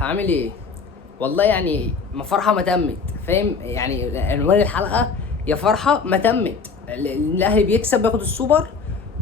هعمل ايه؟ والله يعني ما فرحه ما تمت، فاهم؟ يعني عنوان الحلقه يا فرحه ما تمت. الاهلي بيكسب بياخد السوبر،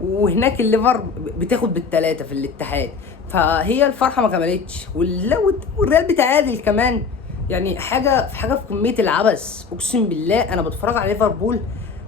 وهناك الليفر بتاخد بالثلاثه في الاتحاد. فهي الفرحه ما كملتش، والريال بتعادل كمان. يعني حاجه في كميه العبث. اقسم بالله انا بتفرج على ليفربول،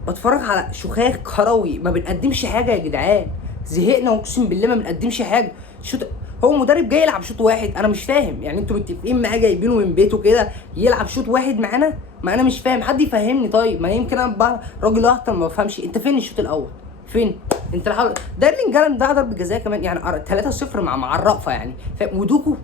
بتفرج على شخاخ كروي، ما بنقدمش حاجه يا جدعان. زهقنا اقسم بالله، ما بنقدمش حاجه. شوط، هو مدرب جاي يلعب شوط واحد؟ انا مش فاهم. يعني انتوا متفقين معاه جايبينه من بيته كده يلعب شوط واحد معانا؟ ما انا مش فاهم، حد يفهمني طيب. ما يمكن انا بقى راجل اهطل ما بفهمش. انت فين الشوط الاول؟ فين؟ انت الحاول ده ايرلينج هالاند ده ضربه جزاء كمان، يعني 3-0 مع الرأفه يعني، فاهم؟ ودوكو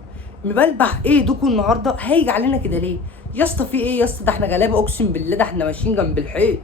مبلبع ايه؟ دوكو النهارده هايج علينا كده ليه؟ يا اسطى في ايه يا اسطى؟ ده احنا غلابه اقسم بالله، ده احنا ماشيين جنب الحيط.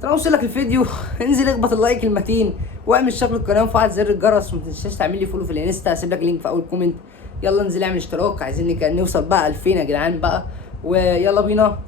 طالما وصل لك الفيديو انزل اخبط اللايك المتين، واعمل شكل القناه وفعل زر الجرس، وما تنساش تعمل لي فولو في الانستا، هسيب لك اللينك في اول كومنت. يلا انزل اعمل اشتراك، عايزين نوصل بقى 2000 يا جدعان بقى. ويلا بينا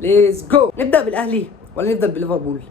ليتس جو. نبدا بالاهلي ولا نبدا بليفربول؟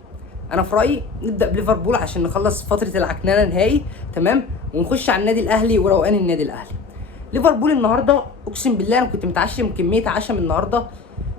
انا في رايي نبدا بليفربول عشان نخلص فتره العكننه نهائي، تمام؟ ونخش على النادي الاهلي وروقان النادي الاهلي. ليفربول النهارده اقسم بالله انا كنت متعشم كميه عشم النهارده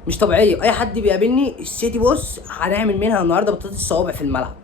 مش طبيعيه. اي حد بيقابلني السيتي بص هنعمل منها النهارده بطاطس الصوابع في الملعب.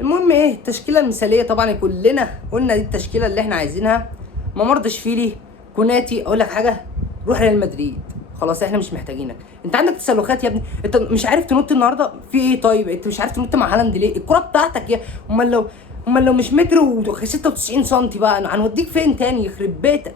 المهم ايه التشكيله المثاليه؟ طبعا كلنا قلنا دي التشكيله اللي احنا عايزينها. ممرضشفيلي، كوناتي. اقول لك حاجه، روح ريال مدريد، خلاص احنا مش محتاجينك. انت عندك تسلخات يا ابني، انت مش عارف تنط النهارده في ايه؟ طيب انت مش عارف تنط مع هالاند ليه؟ الكره بتاعتك يا امال لو مش متر و96 سم بقى هنوديك فين تاني؟ يخرب بيتك.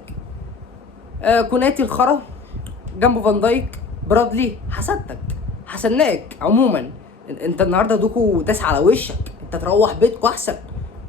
كوناتي الخرا جنبه فان دايك، برادلي. حسدناك عموما. انت النهارده دوكو داس على وشك، انت تروح بيتكو احسن.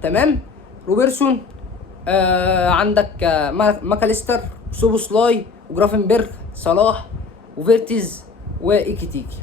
تمام. روبرتسون، عندك ماكاليستر، سوبوسلاي، وجرافنبرغ، صلاح، وفيرتيز، وايكيتيكي.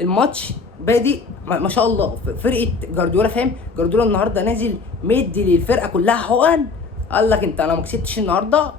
الماتش بادئ ما شاء الله. فرقه جارديولا، فاهم؟ جارديولا النهارده نازل مدي للفرقه كلها حقن. قال لك انا ما كسبتش النهارده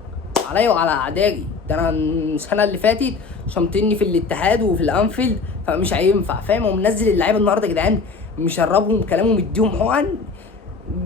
عليا وعلى اعدائي. ده انا السنه اللي فاتت شمتني في الاتحاد وفي الانفيلد، فمش هينفع، فاهم؟ ومنزل اللعيبه النهارده يا جدعان، مشربهم كلامه، مديهم حقن،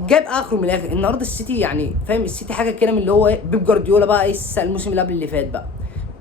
جاب اخره من الاخر. النهارده السيتي يعني فاهم، السيتي حاجه كده من اللي هو بيب جارديولا بقى ايه الموسم اللي قبل اللي فات بقى.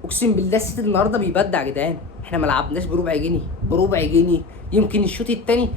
اقسم بالله السيتي النهارده بيبدع يا جدعان. احنا ما لعبناش بربع جنيه. يمكن الشوط الثاني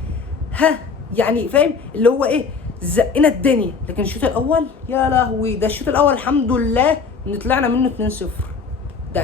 ها يعني فاهم اللي هو ايه، زقنا الدنيا. لكن الشوط الاول يا لهوي، ده الشوط الاول الحمد لله ان طلعنا منه 2-0. ده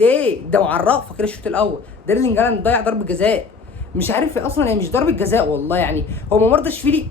ايه ده؟ معرفه كده الشوط الاول. ده ايرلينج هالاند ضيع ضربه جزاء، مش عارف ايه اصلا، هي مش ضربه جزاء والله. يعني هو ممرضشفيلي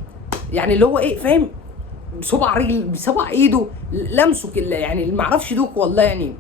يعني اللي هو ايه فاهم، بصبع ايده لمسه كده يعني، ما اعرفش دوك والله يعني.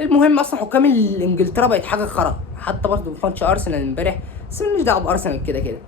المهم اصلا حكام انجلترا بقت حاجه خرا، حتى برضه في ماتش ارسنال امبارح، بس مالناش دعوه بارسنال كده كده.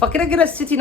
فكده السيتي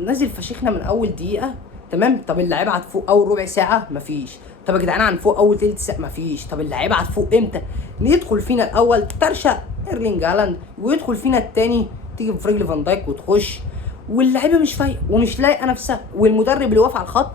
نزل فشيخنا من اول دقيقه. تمام. طب اللعيبه هتفوق اول ربع ساعه؟ مفيش. طب يا جدعان هنفوق اول تلت ساعه؟ مفيش. طب اللعيبه هتفوق امتى؟ ندخل فينا الاول ترشق ايرلينج هالاند، ويدخل فينا الثاني تيجي في رجل فان دايك وتخش، واللعيبه مش فايقه ومش لايقه نفسها، والمدرب اللي واقف على الخط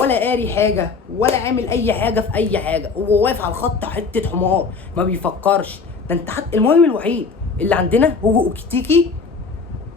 ولا قاري حاجه ولا عامل اي حاجه في اي حاجه. هو واقف على الخط حته حمار ما بيفكرش. ده انت حتى المهم الوحيد اللي عندنا هو اوكيتيكي،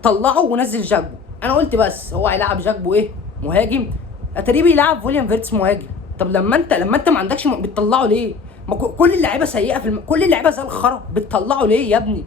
طلعه ونزل جاكبو. انا قلت بس هو هيلعب جاكبو ايه؟ مهاجم. اتاريه بيلعب ويليام فيرتس مهاجم. طب لما انت ما عندكش بتطلعه ليه؟ ما كل اللعيبه سيئه كل اللعيبه زي الخرا، بتطلعه ليه يا ابني؟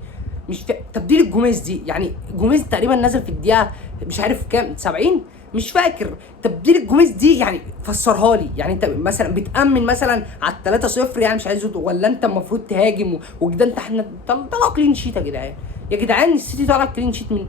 مش تبديل الجوميز دي يعني، جوميز تقريبا نزل في الدقيقه مش عارف كام 70، مش فاكر. تبديل الجوميز دي يعني فسرها لي. يعني انت مثلا بتامن مثلا على 3-0 يعني مش عايز، ولا انت المفروض تهاجم وكده؟ انت احنا طلع كلين شيت يا جدعان. يا جدعان السيتي طلع كلين شيت من،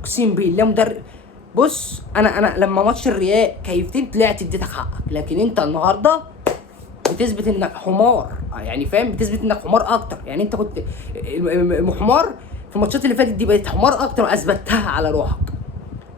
اقسم بالله مدرب. بص انا لما ماتش الريال كيفتين طلعت اديتك حقك، لكن انت النهارده بتثبت انك حمار. يعني فاهم، بتثبت انك حمار اكتر. يعني انت كنت حمار في الماتشات اللي فاتت دي، بقيت حمار اكتر واثبتها على روحك.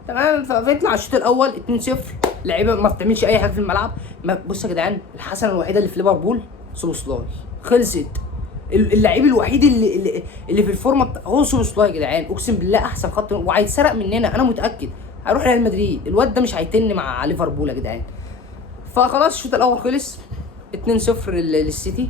تمام. فبيطلع الشوط الاول 2-0، لعيبه ما بتعملش اي حاجه في الملعب. بص يا جدعان، الحسنه الوحيده اللي في ليفربول سوبوسلاي، خلصت. اللعيب الوحيد اللي في الفورمه هو سوبوسلاي يا جدعان. اقسم بالله احسن خط، وهيتسرق مننا انا متاكد. هيروح ريال مدريد الواد ده، مش هيتن مع ليفربول يا جدعان. فخلاص الشوط الاول خلص 2-0 للسيتي.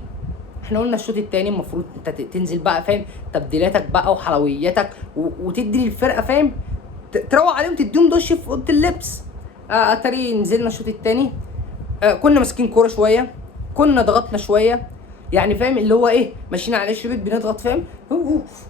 احنا قلنا الشوط الثاني المفروض انت تنزل بقى فاهم، تبديلاتك بقى وحلوياتك وتدي للفرقه فاهم، تروق عليهم، تديهم دش في اوضه اللبس. اتاري نزلنا الشوط الثاني، كنا ماسكين كوره شويه، كنا ضغطنا شويه يعني فاهم اللي هو ايه، ماشيين على الشريط بنضغط فاهم،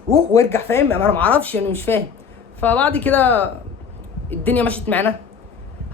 روح وارجع فاهم، انا ما اعرفش انا مش فاهم. فبعد كده الدنيا مشيت معانا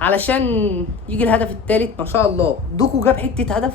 علشان يجي الهدف الثالث. ما شاء الله دوكو جاب حته هدف.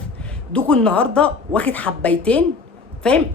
دوكو النهارده واخد حبيتين فاهم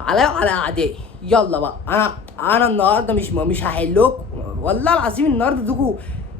عليا وعلى اعدائي. يلا بقى انا النهارده مش هحلوك والله العظيم. النهارده دوكو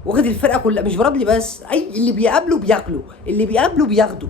واخد الفرقه كلها، مش برادلي بس، اي اللي بيقابله بياكله، اللي بيقابله بياخده.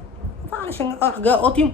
فعلشان راح جاي قاطم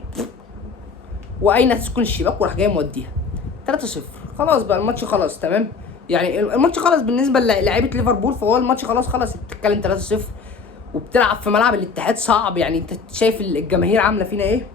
واين تسكن الشباك وراح جاي موديها 3-0. خلاص بقى الماتش خلاص تمام، يعني الماتش خلاص بالنسبه للاعيبه ليفربول. فهو الماتش خلاص بتتكلم 3-0 وبتلعب في ملعب الاتحاد صعب، يعني انت شايف الجماهير عامله فينا ايه.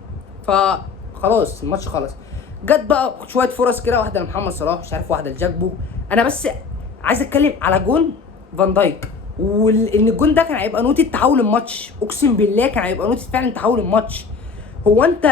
فخلاص الماتش خلاص. جت بقى شويه فرص كده، واحده لمحمد صلاح مش عارف، واحده لجاكبو. انا بس عايز اتكلم على جون فان دايك، وان الجون ده كان هيبقى نوتة تحول الماتش. اقسم بالله كان هيبقى نوتة فعلا تحول الماتش. هو انت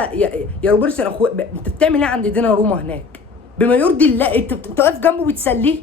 يا روبرتسون انت بتعمل ايه عند دينا روما هناك؟ بما يرضي الله انت واقف جنبه بتسليه.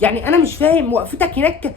يعني انا مش فاهم وقفتك هناك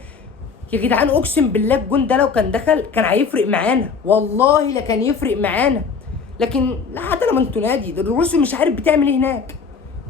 يا جدعان. اقسم بالله الجون ده لو كان دخل كان هيفرق معانا، والله لا كان يفرق معانا. لكن لحد لما انتوا نادي روبرتسون مش عارف بتعمل ايه هناك.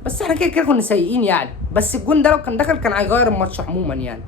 بس احنا كده كنا سيئين يعني، بس الجون ده لو كان دخل كان هيغير الماتش عموما يعني.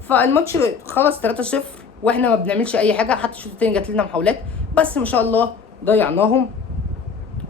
فالماتش خلص 3-0 واحنا ما بنعملش اي حاجه. حتى الشوط الثاني جات لنا محاولات بس ما شاء الله ضيعناهم.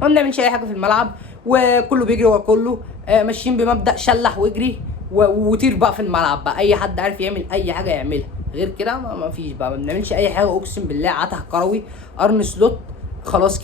ما بنعملش اي حاجه في الملعب وكله بيجري ورا كله. ماشيين بمبدا شلح واجري وطير بقى في الملعب بقى. اي حد عارف يعمل اي حاجه يعملها، غير كده ما فيش بقى. ما بنعملش اي حاجه اقسم بالله. عته كروي ارن سلوت خلاص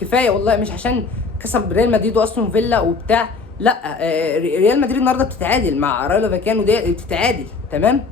كفايه والله. مش عشان كسب ريال مدريد واستون فيلا وبتاع، لا. ريال مدريد النهارده بتتعادل مع رايو فاكانو، دي بتتعادل تمام.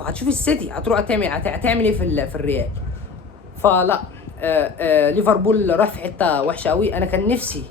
هتشوف السيتي هتروح هتعمل ايه في الريال. فلا ليفربول راح في حته وحشه قوي. انا كان نفسي،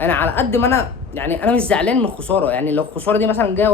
انا على قد ما انا يعني انا مش زعلان من الخساره. يعني لو الخساره دي مثلا جايه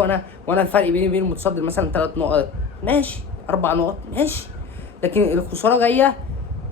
وانا الفرق بيني وبين المتصدر مثلا 3 نقط ماشي، 4 نقط ماشي، لكن الخساره جايه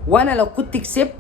وانا لو كنت كسبت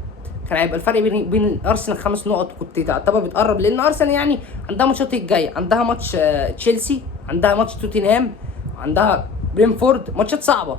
كان هيبقى الفرق بين ارسنال 5 نقط، كنت تعتبر بتقرب. لان ارسنال يعني عندها ماتشات الجايه، عندها ماتش تشيلسي، عندها ماتش توتنهام، عندها برينفورد، ماتشات صعبه.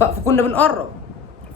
فكنا بنقرب.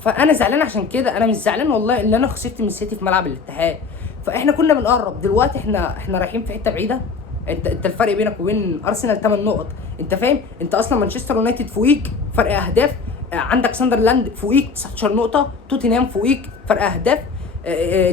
فانا زعلان عشان كده. انا مش زعلان والله ان انا خسرت من السيتي في ملعب الاتحاد. فاحنا كنا بنقرب. دلوقتي احنا رايحين في حته بعيده. انت الفرق بينك وبين ارسنال 8 نقط. انت فاهم؟ انت اصلا مانشستر يونايتد فوقيك فرق اهداف، عندك ساندرلاند فوقيك 19 نقطه، توتنهام فوقيك فرق اهداف،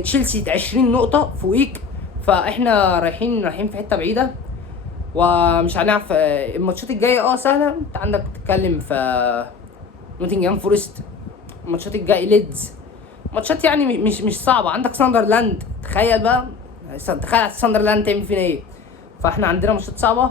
تشيلسي 20 نقطه فوقيك. فاحنا رايحين في حته بعيده ومش هنعرف. الماتشات الجايه سهله. انت عندك بتتكلم في نوتنجهام فورست، الماتشات الجايه ليدز، ماتشات يعني مش صعبه. عندك ساندرلاند، تخيل بقى، تخيل ساندرلاند تعمل فينا ايه. فاحنا عندنا ماتشات صعبه.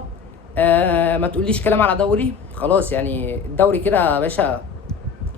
ما تقوليش كلام على دوري خلاص. يعني الدوري كده يا باشا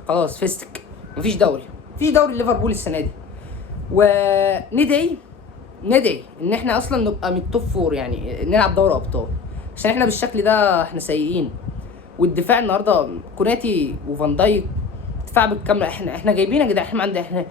خلاص فيستك، مفيش دوري ليفربول السنه دي. وندعي ان احنا اصلا نبقى من التوب فور، يعني نلعب دوري ابطال، عشان احنا بالشكل ده احنا سيئين. والدفاع النهارده كوناتي وفان دايك دفاع بالكامل. احنا جايبين يا جدعان. احنا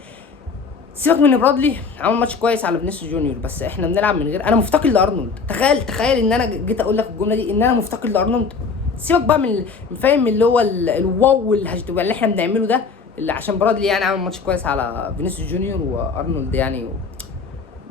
سيبك من برادلي، عمل ماتش كويس على فينيسيوس جونيور، بس احنا بنلعب من غير. انا مفتقد لارنولد. تخيل ان انا جيت اقول لك الجمله دي ان انا مفتقد لارنولد. سيبك بقى من فاهم اللي هو الواو اللي احنا بنعمله ده، اللي عشان برادلي يعني عمل ماتش كويس على فينيسيوس جونيور وارنولد يعني.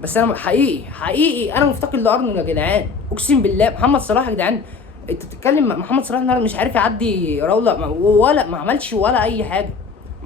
بس انا حقيقي انا مفتقد لارنولد يا جدعان. اقسم بالله محمد صلاح يا جدعان، انت بتتكلم محمد صلاح النهارده مش عارف يعدي راولا ولا ما عملش ولا اي حاجه.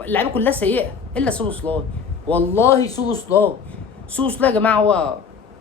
اللعيبه كلها سيئه الا سوبوسلاي. والله سوبوسلاي يا جماعه هو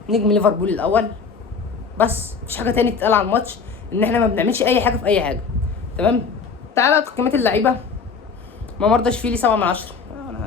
نجم ليفربول الاول. بس مفيش حاجه تاني تتقال على الماتش، ان احنا ما بنعملش اي حاجه في اي حاجه تمام. تعالى تقييمات اللعيبه. ما مرضاش فيلي 7/10.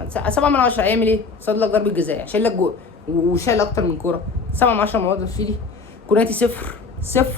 7/10 هيعمل ايه؟ صد لك ضربه جزاء، شايل لك جول وشايل اكتر من كوره. 7/10 ما مرضاش فيلي. كوناتي 0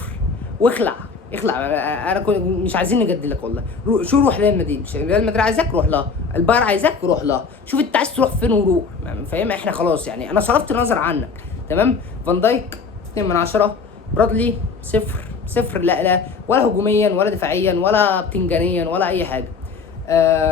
واخلع. انا كنت مش عايزين نجدد لك والله. روح ريال مدريد. ريال مدريد عايزاك روح لها، البايرن عايزاك روح لها. شوف انت عايز تروح فين وروح، فاهم؟ احنا خلاص يعني انا صرفت النظر عنك تمام. فان دايك 2/10. برادلي 0 لا ولا هجوميا ولا دفاعيا ولا بتنجانيا ولا اي حاجه.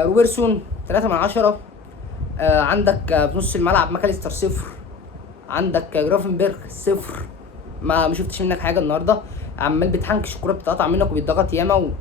روبرتسون 3/10. عندك في نص الملعب ماكاليستر 0. عندك جرافنبرغ 0. ما شفتش منك حاجه النهارده. عمال بتحنكش، الكوره بتتقطع منك وبيتضغط ياما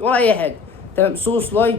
ولا اي حاجه تمام. سوبوسلاي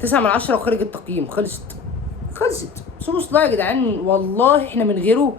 9/10 وخارج التقييم. خلصت. سوبوسلاي يا جدعان والله احنا من غيره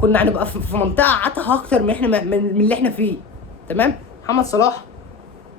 كنا هنبقى في منطقه عتها اكتر من احنا من اللي احنا فيه. تمام. محمد صلاح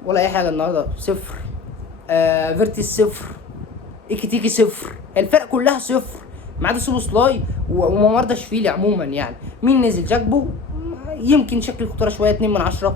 ولا اي حاجه النهارده، صفر. فيرتيس صفر، ايكيتيكي صفر، الفرق كلها صفر ما عدا سوبوسلاي وممرداشفيلي. عموما يعني مين نزل؟ جاكبو يمكن شكل الخطوره شويه 2 من 10.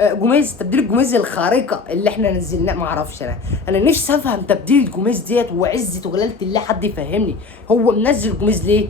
جوميز، تبديل الجوميز الخارقه اللي احنا نزلناه ما اعرفش. انا نفسي افهم تبديل الجوميز ديت وعزه وجلاله الله، حد يفهمني هو منزل جوميز ليه؟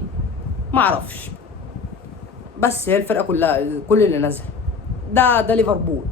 ما اعرفش. بس هي الفرقه كلها كل اللي نزل ده ليفربول.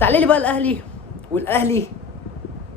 تعالي لي بقى الاهلي، والاهلي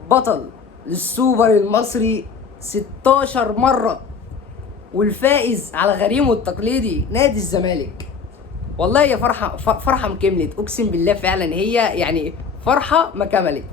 بطل للسوبر المصري 16 مره، والفائز على غريمه التقليدي نادي الزمالك. والله يا فرحه مكملت، اقسم بالله فعلا هي يعني فرحه ما كملت.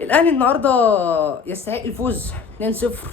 الاهلي النهارده يستحق الفوز 2-0.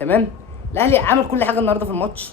تمام. الاهلي عمل كل حاجه النهارده في الماتش،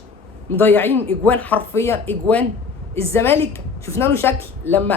مضيعين اجوان، حرفيا اجوان. الزمالك شفنا له شكل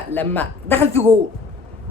لما دخل في جول،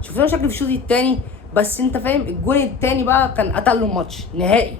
شفنا له شكل في الشوط الثاني، بس انت فاهم الجول الثاني بقى كان قتل له الماتش نهائي.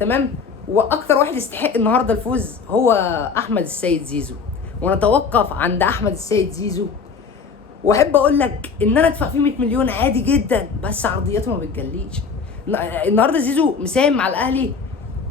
تمام. واكتر واحد يستحق النهارده الفوز هو احمد السيد زيزو، ونتوقف عند احمد السيد زيزو. واحب اقول لك ان انا ادفع فيه 100 مليون عادي جدا، بس عرضياته ما بتجليش. النهارده زيزو مساهم مع الاهلي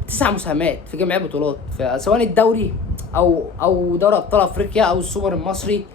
9 مساهمات في جميع البطولات، سواء الدوري او دوري ابطال افريقيا او السوبر المصري.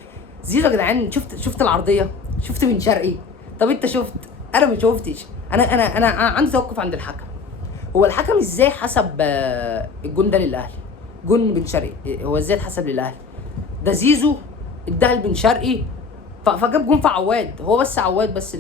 زيزو يا جدعان، شفت العرضيه، شفت بن شرقي. طب انت شفت؟ انا ما شفتش. انا عندي توقف عند الحكم. هو الحكم ازاي حسب الجون ده للاهلي؟ جون بن شرقي هو ازاي اتحسب للاهلي؟ ده زيزو اداها لبن شرقي فجاب جون في عواد. هو بس عواد بس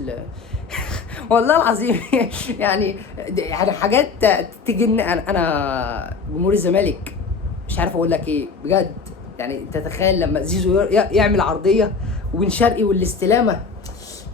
والله العظيم يعني حاجات تجن. انا جمهور الزمالك مش عارف اقول لك ايه بجد. يعني تتخيل لما زيزو يعمل عرضيه وبن شرقي والاستلامه،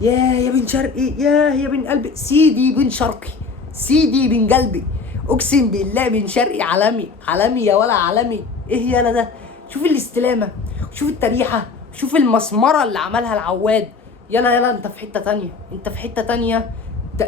يا بن شرقي، يا بن قلبي، سيدي بن شرقي، سيدي بن قلبي، اقسم بالله بن شرقي عالمي يا ولا عالمي. ايه يالا ده؟ شوف الاستلامه، شوف التريحه، شوف المسمره اللي عملها العواد. يلا انت في حته تانية، انت في حته تانية.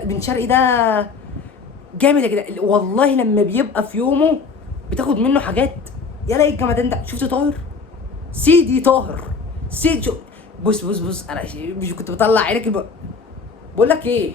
بن شرقي ده جامد يا جدعان والله. لما بيبقى في يومه بتاخد منه حاجات. يلا ايه الجمدان ده؟ شفت طاهر؟ سيدي طاهر، سيدي. بص انا مش كنت بطلع عينك بقول لك ايه،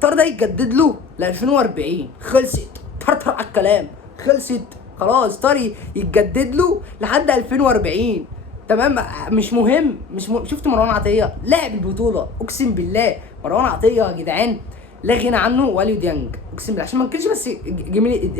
طاهر ده يتجدد له ل 2040. خلصت طرطر على الكلام، خلصت خلاص. طاري يتجدد له لحد 2040. تمام. مش مهم. شفت مروان عطيه لاعب البطوله، اقسم بالله مروان عطيه يا جدعان لا غنى عنه. واليو ديانج اقسم بالله عشان ما نكلش، بس جميل.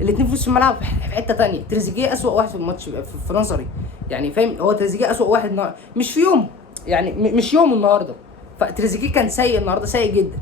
الاثنين في وسط الملعب في حته ثانيه. تريزيجيه اسوأ واحد في الماتش في نظري، يعني فاهم. هو تريزيجيه اسوأ واحد النهارده، مش في يوم يعني، مش يوم النهارده. فتريزيجيه كان سيء النهارده، سيء جدا.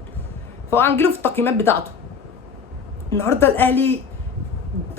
فهنجيله في التقييمات بتاعته. النهارده الاهلي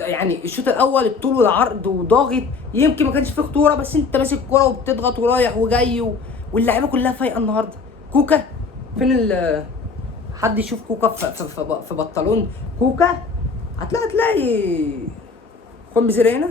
يعني الشوط الاول الطول والعرض وضاغط، يمكن ما كانش فيه خطوره، بس انت ماسك كوره وبتضغط ورايح وجاي واللعيبه كلها فايقه النهارده. كوكا فين حد يشوف كوكا في بطلون كوكا؟ هتلاقي خوان بزيرة هنا،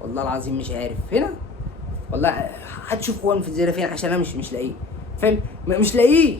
والله العظيم مش عارف هنا، والله هتشوف خوان في الزيرة فين عشان انا مش لاقيه، فاهم؟ مش لاقيه.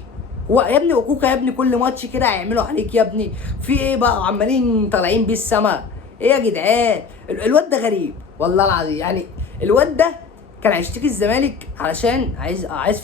هو يا ابني وكوكا يا ابني كل ماتش كده هيعملوا عليك يا ابني. في ايه بقى عمالين طالعين بيه السما؟ ايه يا جدعان؟ الواد ده غريب والله العظيم. يعني الواد ده كان هيشتكي الزمالك علشان عايز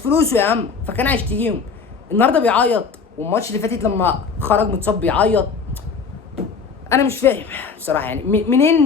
فلوسه يا عم، فكان هيشتكيهم. النهارده بيعيط، والماتش اللي فاتت لما خرج متصاب بيعيط. انا مش فاهم بصراحه، يعني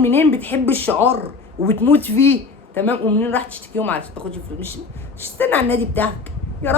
منين بتحب الشعار وبتموت فيه؟ تمام. ومنين راح تشتكيهم علشان تاخدش فلوس؟ مش تستنى على النادي بتاعك يا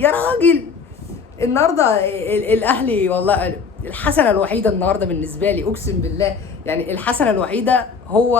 راجل. النهارده الاهلي والله الحسنه الوحيده النهارده بالنسبه لي، اقسم بالله يعني الحسنه الوحيده هو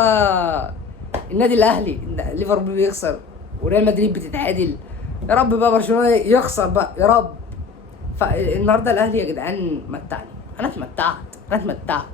النادي الاهلي. ليفربول بيخسر وريال مدريد بتتعادل، يا رب بقى برشلونه يخسر بقى يا رب. فالنهارده الاهلي يا جدعان متعني، انا اتمتعت.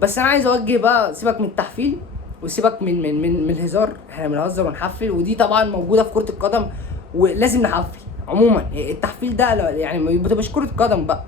بس انا عايز اوجه بقى، سيبك من التحفيل وسيبك من الهزار. احنا بنهزر ونحفل، ودي طبعا موجوده في كره القدم ولازم نحفل. عموما التحفيل ده يعني ما بتبقاش كره قدم بقى.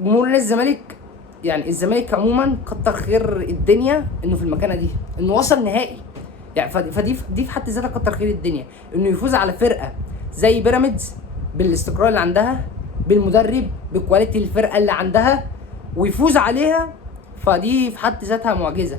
جمهور الزمالك يعني الزمالك عموما كتر خير الدنيا انه في المكانه دي، انه وصل نهائي يعني. فدي في حد ذاتها كتر خير الدنيا انه يفوز على فرقه زي بيراميدز بالاستقرار اللي عندها، بالمدرب، بكواليتي الفرقه اللي عندها، ويفوز عليها فدي في حد ذاتها معجزه.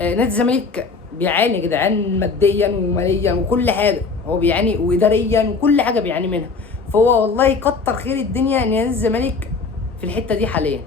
نادي الزمالك بيعاني يا جدعان ماديا وماليا وكل حاجه، هو بيعاني واداريا وكل حاجه بيعاني منها. فهو والله يكتر خير الدنيا ان نادي الزمالك في الحته دي حاليا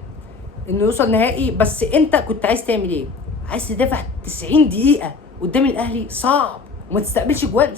انه يوصل نهائي. بس انت كنت عايز تعمل ايه؟ عايز تدافع 90 دقيقه قدام الاهلي؟ صعب. وما تستقبلش جوان؟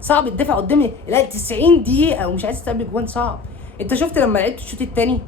صعب تدافع قدام الاهلي 90 دقيقه ومش عايز تستقبل جوان؟ صعب. انت شفت لما لعبت الشوط الثاني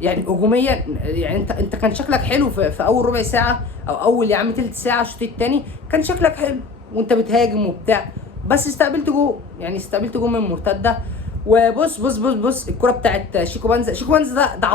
يعني هجوميا، يعني انت كان شكلك حلو في اول ربع ساعه او اول يا عم تلت ساعه. الشوط الثاني كان شكلك حلو وانت بتهاجم وبتاع، بس استقبلت جول، يعني استقبلت جول من مرتده. وبص بص بص بص الكره بتاعت شيكو بانزا ده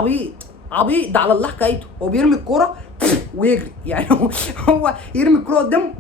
عبيط ده على الله حكايته. هو بيرمي الكره ويجري، يعني هو يرمي الكره قدامه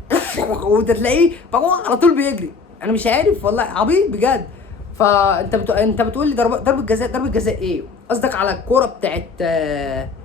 وتلاقيه على طول بيجري. انا مش عارف والله، عبيط بجد. فانت انت بتقول لي ضربه جزاء ايه؟ قصدك على الكوره بتاعت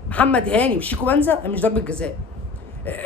محمد هاني وشيكو بانزا؟ مش ضربه جزاء.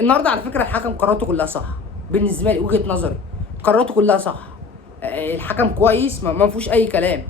النهارده على فكره الحكم قراراته كلها صح بالنسبه لي، وجهه نظري قراراته كلها صح. الحكم كويس، ما فيهوش اي كلام.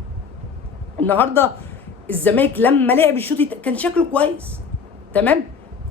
النهارده الزمالك لما لعب الشوط كان شكله كويس، تمام؟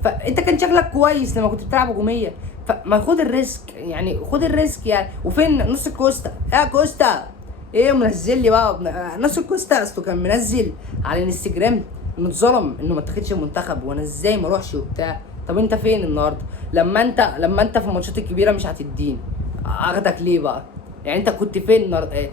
فانت كان شكلك كويس لما كنت بتلعب هجوميه، فما خد الريسك، يعني خد الريسك يعني. وفين نص الكوستا؟ يا كوستا ايه منزل لي بقى نص الكوستا؟ اصله كان منزل على الانستجرام انه اتظلم انه ما اتاخدش المنتخب وانا ازاي ما اروحش وبتاع. طب انت فين النهارده؟ لما انت في الماتشات الكبيره مش هتديني، اخدك ليه بقى؟ يعني انت كنت فين النهارده؟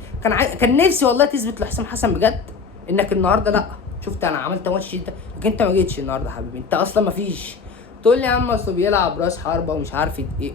كان نفسي والله تثبت لحسام حسن بجد انك النهارده لا شفت انا عملت ماتش لكن انت ما جيتش النهارده حبيبي. انت اصلا ما فيش تقول لي يا عم اصله بيلعب راس حربه ومش عارف ايه.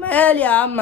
مالي يا عم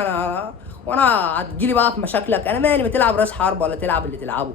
وانا هتجيلي بقى في مشاكلك؟ انا مالي ما تلعب راس حربه ولا تلعب اللي تلعبه.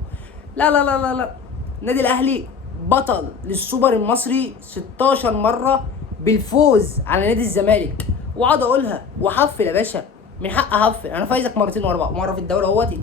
لا لا لا لا لا. النادي الاهلي بطل للسوبر المصري 16 مره بالفوز على نادي الزمالك، واقعد اقولها وحفل يا باشا، من حق احفل. انا فايزك مرتين ورا بعض، مره في الدوري اهوت 2-1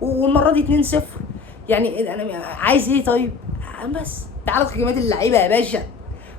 والمره دي 2-0. يعني انا عايز ايه طيب؟ بس تعالى تقييمات اللعيبه يا باشا،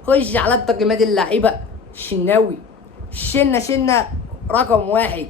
خش على تقييمات اللعيبه. الشناوي شنة رقم واحد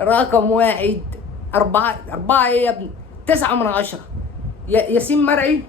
4 ايه يا ابني؟ 9/10. ياسين مرعي،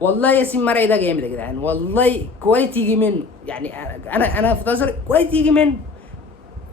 والله ياسين مرعي ده جامد يا جدعان، والله كواليتي يجي منه. يعني انا في نظري كواليتي يجي منه.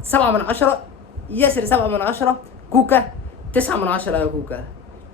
7/10. ياسر 7/10. كوكا 9/10 يا كوكا،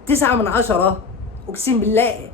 9/10. اقسم بالله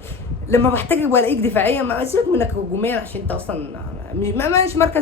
لما بحتاجك بلاقيك دفاعيا، ما سيبك منك هجوميا عشان انت اصلا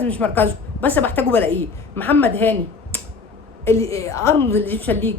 مش مركزه، بس بحتاجه بلاقيه. محمد هاني ارنولد الايجيبشن ليج،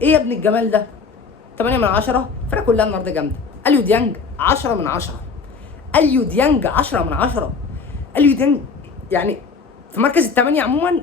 ايه يا ابن الجمال ده؟ 8/10. الفرقه كلها النهارده جامده. اليو ديانج 10/10. اليو ديانج 10/10. اليو ديانج يعني في مركز الثمانية عموما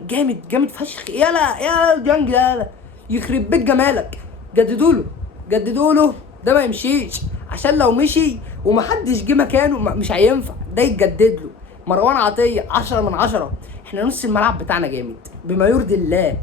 جامد فشخ. يا ديانج يلا يخرب بيت جمالك. جددوا له ده ما يمشيش، عشان لو مشي ومحدش جه مكانه مش هينفع، ده يتجدد له. مروان عطيه 10/10. احنا نص الملعب بتاعنا جامد بما يرضي الله.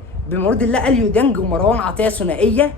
اليو ديانج ومروان عطيه ثنائيه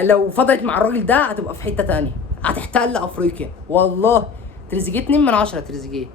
لو فضلت مع الراجل ده هتبقى في حته ثانيه، هتحتل افريقيا والله. تريزيجيه 2/10. تريزيجيه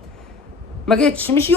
ما جيتش، مش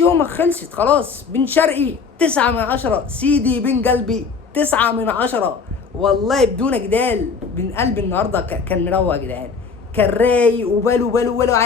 يومك خلصت خلاص. بن شرقي 9/10. سيدي بن قلبي 9/10. والله بدون جدال بن قلبي النهارده كان مروق يا جدعان، كان رايق وباله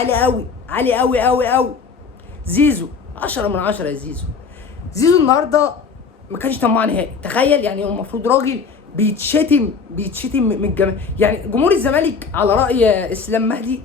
عالي قوي. زيزو 10/10 يا زيزو النهارده ما كانش طماع نهائي. تخيل يعني هو المفروض راجل بيتشتم من الجماهير. يعني جمهور الزمالك على راي اسلام مهدي،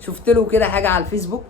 شفت له كده حاجه على الفيسبوك،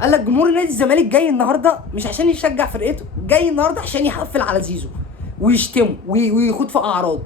قال لك جمهور نادي الزمالك جاي النهارده مش عشان يشجع فرقته، جاي النهارده عشان يحفل على زيزو ويشتمه ويخوض في اعراضه.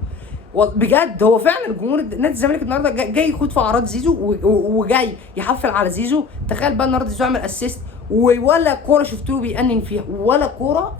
بجد هو فعلا جمهور نادي الزمالك النهارده جاي يخوض في اعراض زيزو وجاي يحفل على زيزو. تخيل بقى النهارده زيزو عمل اسيست ولا كوره شفت له بيأنن فيها، ولا كوره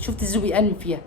شفت زيزو بيأنن فيها.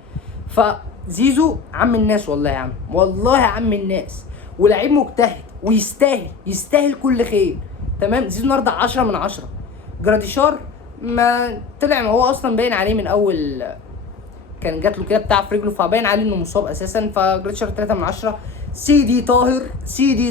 فزيزو عم الناس والله يا عم، والله عم الناس، ولاعيب مجتهد ويستاهل كل خير. تمام. زيزو النهارده 10/10. جراديشار ما طلع، ما هو اصلا باين عليه من اول كان جات له كده بتاع في رجله، فباين عليه انه مصاب اساسا. فجراديشار 3/10. سيدي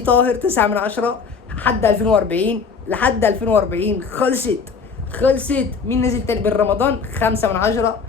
طاهر 9/10. لحد 2040 خلصت. مين نزل تاني بالرمضان؟ 5/10.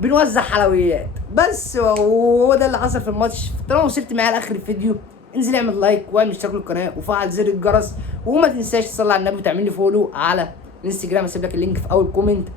بنوزع حلويات بس، وهو ده اللي حصل في الماتش. طالما وصلت معايا لاخر الفيديو انزل اعمل لايك واعمل اشتراك للقناه وفعل زر الجرس، وما تنساش تصلي على النبي وتعمل لي فولو على الانستجرام هسيب لك اللينك في اول كومنت.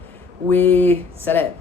وسلام.